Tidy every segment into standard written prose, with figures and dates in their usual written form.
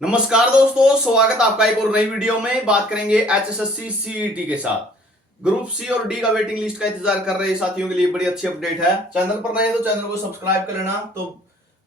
नमस्कार दोस्तों, स्वागत आपका एक और नई वीडियो में। बात करेंगे एचएसएससी सीईटी के साथ ग्रुप सी और डी का वेटिंग लिस्ट का इंतजार कर रहे साथियों के लिए बड़ी अच्छी अपडेट है। चैनल पर नए तो चैनल को सब्सक्राइब कर लेना। तो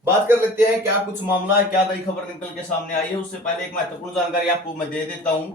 बात कर लेते हैं क्या कुछ मामला है, क्या नई खबर निकल के सामने आई है। उससे पहले एक महत्वपूर्ण जानकारी आपको मैं दे देता हूं।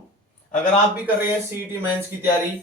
अगर आप भी कर रहे हैं सीईटी मेंस की तैयारी,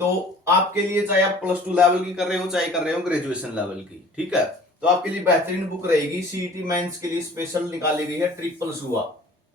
तो आपके लिए चाहे आप +2 लेवल की कर रहे हो चाहे कर रहे हो ग्रेजुएशन लेवल की, ठीक है, तो आपके लिए बेहतरीन बुक रहेगी। सीईटी मेंस के लिए स्पेशल निकाली गई है ट्रिपल सुआ,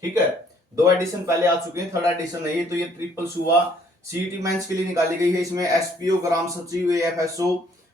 ठीक है। 2 एडिशन पहले आ चुके हैं, 3rd एडिशन है ये। तो ये ट्रिपल सुआ सीईटी मेंस के लिए निकाली गई है। इसमें एसपीओ, ग्राम सचिव, एएफएसओ,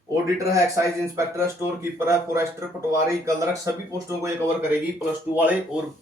ऑडिटर है, एक्साइज इंस्पेक्टर, स्टोर कीपर है, फॉरेस्टर, पटवारी, क्लर्क, सभी पोस्टों को ये कवर करेगी, +2 वाले और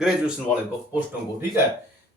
ग्रेजुएशन वाले पोस्टों को, ठीक है।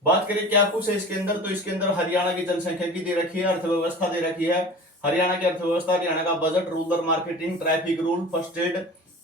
बात करें क्या कुछ है इसके अंदर, तो इसके अंदर हरियाणा की जनसंख्या की दे रखी है, अर्थव्यवस्था दे रखी है। हरियाणा की अर्थव्यवस्था, हरियाणा का budget, rural marketing, traffic rule, first aid,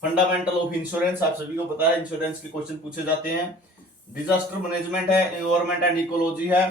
fundamental of insurance, आप सभी को पता है इंश्योरेंस के क्वेश्चन पूछे जाते हैं। डिजास्टर मैनेजमेंट है, एनवायरमेंट एंड इकोलॉजी है।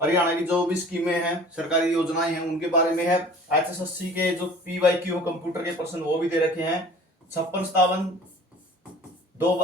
हरियाणा की जो भी स्कीमें हैं, सरकारी योजनाएं हैं, उनके बारे में है। एचएसएससी के जो पीवाईक्यू कंप्यूटर के प्रश्न वो भी दे रखे हैं। 56-57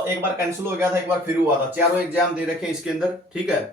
एक बार कैंसिल हो गया था, एक बार फिर हुआ था। चारों एग्जाम दे रखे इसके अंदर, ठीक है।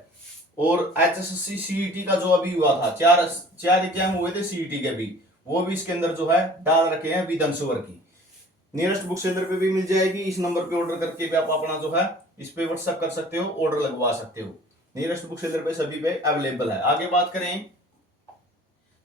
और एचएसएससी सीईटी का जो अभी हुआ था, चार एग्जाम हुए थे सीईटी के भी, वो भी इसके अंदर जो है डाल रखे हैं विद आंसर की। नियरेस्ट बुक सेंटर पे भी मिल जाएगी। इस नंबर पे ऑर्डर करके भी आप अपना जो है इस पे व्हाट्सएप कर सकते हो, ऑर्डर लगवा सकते हो। नियरेस्ट बुक सेंटर पे सभी पे अवेलेबल है। आगे बात करें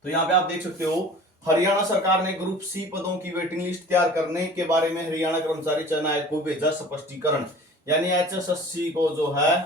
तो यहाँ पे आप देख सकते हो, हरियाणा सरकार ने ग्रुप सी पदों की वेटिंग लिस्ट तैयार करने के बारे में हरियाणा कर्मचारी चयन आयोग को भेजा स्पष्टीकरण। यानी एचएसएससी को जो है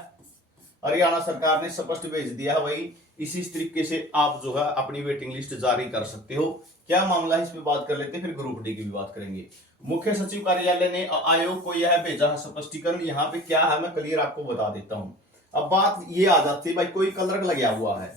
हरियाणा सरकार ने स्पष्ट भेज दिया है भाई, इसी तरीके से आप जो है अपनी वेटिंग लिस्ट जारी कर सकते हो। क्या मामला है इस पे बात कर लेते हैं, फिर ग्रुप डी की भी बात करेंगे। मुख्य सचिव कार्यालय ने आयोग को यह भेजा है स्पष्टीकरण। यहाँ पे क्या है मैं क्लियर आपको बता देता हूं। अब बात ये आ जाती है भाई, कोई क्लर्क लगा हुआ है,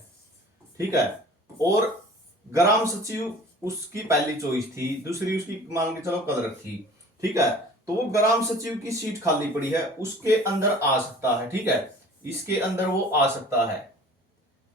ठीक है, और ग्राम सचिव उसकी पहली चॉइस थी, दूसरी उसकी मान के चलो क्लर्क थी, ठीक है। तो वो ग्राम सचिव की सीट खाली पड़ी है, उसके अंदर आ सकता है, ठीक है, इसके अंदर वो आ सकता है।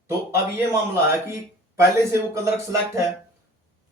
तो अब ये मामला है कि पहले से वो क्लर्क सेलेक्ट है।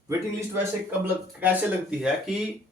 वेटिंग लिस्ट वैसे कैसे लगती है कि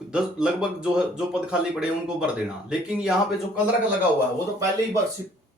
लगभग जो पद खाली पड़े उनको भर देना, लेकिन यहाँ पे जो क्लर्क लगा हुआ है वो तो पहले ही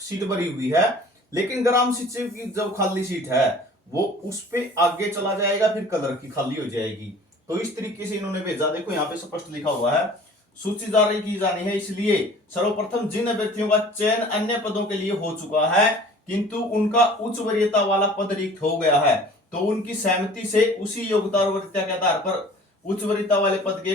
सीट भरी हुई है, लेकिन ग्राम सचिव की जो खाली सीट है वो उस पे आगे चला जाएगा, फिर क्लर्क की खाली हो जाएगी। तो इस तरीके से इन्होंने भेजा। देखो यहाँ पे स्पष्ट लिखा हुआ है, सूची जारी की जानी है, इसलिए सर्वप्रथम जिन अभ्यर्थियों का चयन अन्य पदों के लिए हो चुका है किंतु उनका उच्च वरीयता वाला पद रिक्त हो गया है, तो उनकी सहमति से उसी योग्यता और वरीयता के आधार पर उच्च वरीयता वाले पद के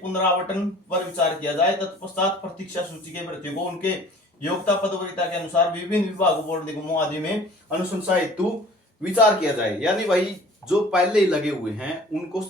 पुनरावर्तन पर विचार किया जाए। तत्पश्चात प्रतीक्षा सूची के अभ्यर्थियों को उनके योग्यता पद वरीयता के अनुसार विभिन्न विभागों, बोर्ड निगमों आदि में अनुशंसा हेतु विचार किया जाए। यानी भाई जो पहले ही लगे हुए हैं उनको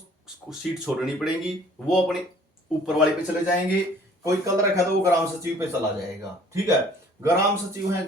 सीट छोड़नी पड़ेगी, वो अपने ऊपर वाले पे चले जाएंगे। कोई क्लर्क है तो वो ग्राम सचिव पे चला जाएगा, ठीक है। ग्राम सचिव है,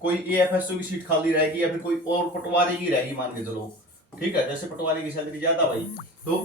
कोई एएफएसओ की सीट खाली रहेगी या फिर कोई और पटवारी की रहेगी मान के चलो, ठीक है। जैसे पटवारी की सैलरी ज्यादा भाई, तो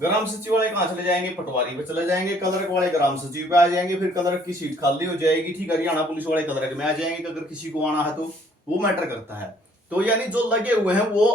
ग्राम सचिव वाले कहां चले जाएंगे, पटवारी पे चले जाएंगे। क्लर्क वाले ग्राम सचिव पे आ जाएंगे, फिर क्लर्क की सीट खाली हो जाएगी, ठीक है। हरियाणा पुलिस वाले क्लर्क में आ जाएंगे अगर किसी को आना है तो, वो मैटर करता है। तो यानी जो लगे हुए हैं वो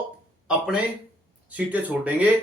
अपने सीटें छोड़ देंगे।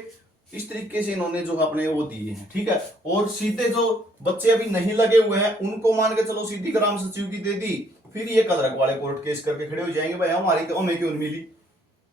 इस तरीके से इन्होंने जो अपने वो दिए हैं, ठीक है। और सीधे जो बच्चे अभी नहीं लगे हुए हैं उनको मान के चलो सीधी ग्राम सचिव की दे दी, फिर ये क्लर्क वाले कोर्ट केस करके खड़े हो जाएंगे, भाई हमारी तो हमें क्यों नहीं मिली,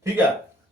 ठीक है।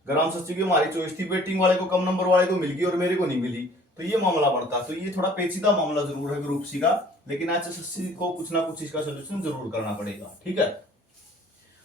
ग्राम सचिव की हमारी चॉइस थी, वेटिंग वाले को कम नंबर वाले को मिल गई और मेरे को नहीं मिली, तो ये मामला बनता। तो ये थोड़ा पेचीदा मामला जरूर है ग्रुप सी का, लेकिन एचएसएससी को कुछ ना कुछ इसका सोल्यूशन जरूर करना पड़ेगा, ठीक है।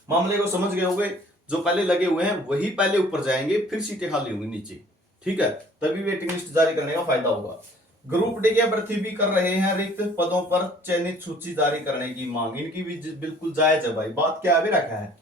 मामले को समझ गए होंगे। जो पहले लगे हुए हैं वही पहले ऊपर जाएंगे, फिर सीटें खाली होंगी नीचे, ठीक है, तभी वेटिंग लिस्ट जारी करने का फायदा होगा। ग्रुप डी के अभ्यर्थी भी कर रहे हैं रिक्त पदों पर चयनित सूची जारी करने की मांग, इनकी भी बिल्कुल जायज है भाई। बात क्या अभी रखा है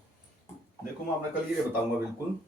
देखो, मैं आपने कल ये बताऊंगा बिल्कुल।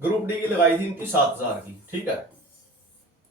ग्रुप डी की लगाई थी इनकी 7,000 की, ठीक है,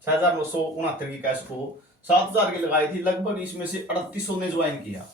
6,969 की कैश को 7,000 की लगाई थी। लगभग इसमें से 3800 ने ज्वाइन किया,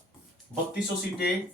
3200 सीटें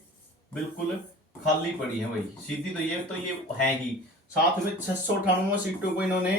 बिल्कुल खाली पड़ी है भाई, सीधी तो ये है ही। साथ में 698 सीटों को इन्होंने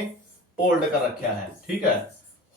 होल्ड कर रखा है, ठीक है,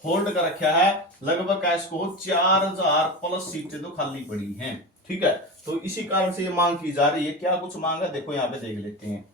होल्ड कर रखा है। लगभग कैश को 4,000 प्लस सीटें तो खाली पड़ी हैं, ठीक है। तो इसी कारण से ये मांग की जा रही है। क्या कुछ मांग है देखो यहाँ पे देख लेते हैं।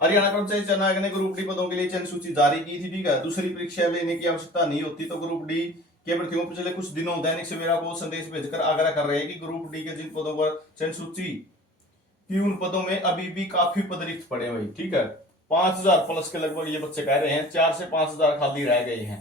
हरियाणा कर्मचारी चयन आयोग ने ग्रुप डी पदों के लिए चयन सूची जारी की थी, ठीक है। दूसरी परीक्षा लेने की आवश्यकता नहीं होती, तो ग्रुप डी के भर्तियों पिछले कुछ दिनों दैनिक सवेरा को संदेश भेजकर आग्रह कर रहे हैं कि ग्रुप डी के जिन पदों पर चयन सूची की उन पदों में अभी भी काफी पद रिक्त पड़े हुए, ठीक है। 5,000 प्लस के लगभग ये बच्चे कह रहे हैं, 4 से 5,000 खाली रह गए हैं,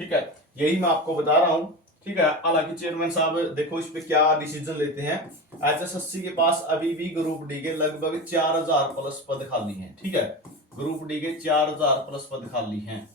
ठीक है। यही मैं आपको बता रहा हूं, ठीक है। हालांकि चेयरमैन साहब देखो इस पे क्या डिसीजन लेते हैं। HSSC के पास अभी भी ग्रुप डी के लगभग 4,000 प्लस पद खाली हैं, ठीक है। ग्रुप डी के 4,000 प्लस पद खाली हैं,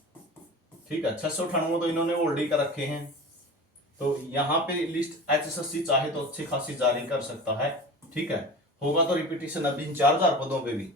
ठीक है। 698 तो इन्होंने होल्ड कर रखे हैं। तो यहाँ पे लिस्ट HSSC चाहे तो अच्छी खासी जारी कर सकता है, ठीक है। होगा तो रिपीटिशन अभी इन 4,000 पदों पे भी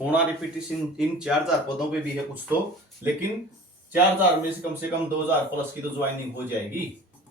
होना, रिपीटिशन इन 4,000 पदों पे भी है कुछ तो, लेकिन 4,000 में से कम 2,000 प्लस की तो ज्वाइनिंग हो जाएगी,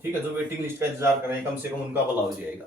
ठीक है। जो वेटिंग लिस्ट का इंतजार कर रहे हैं कम से कम उनका भला हो जाएगा।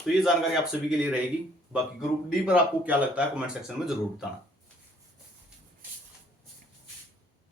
तो ये जानकारी आप सभी के लिए रहेगी। बाकी ग्रुप डी पर आपको क्या लगता है कमेंट सेक्शन में जरूर बताना।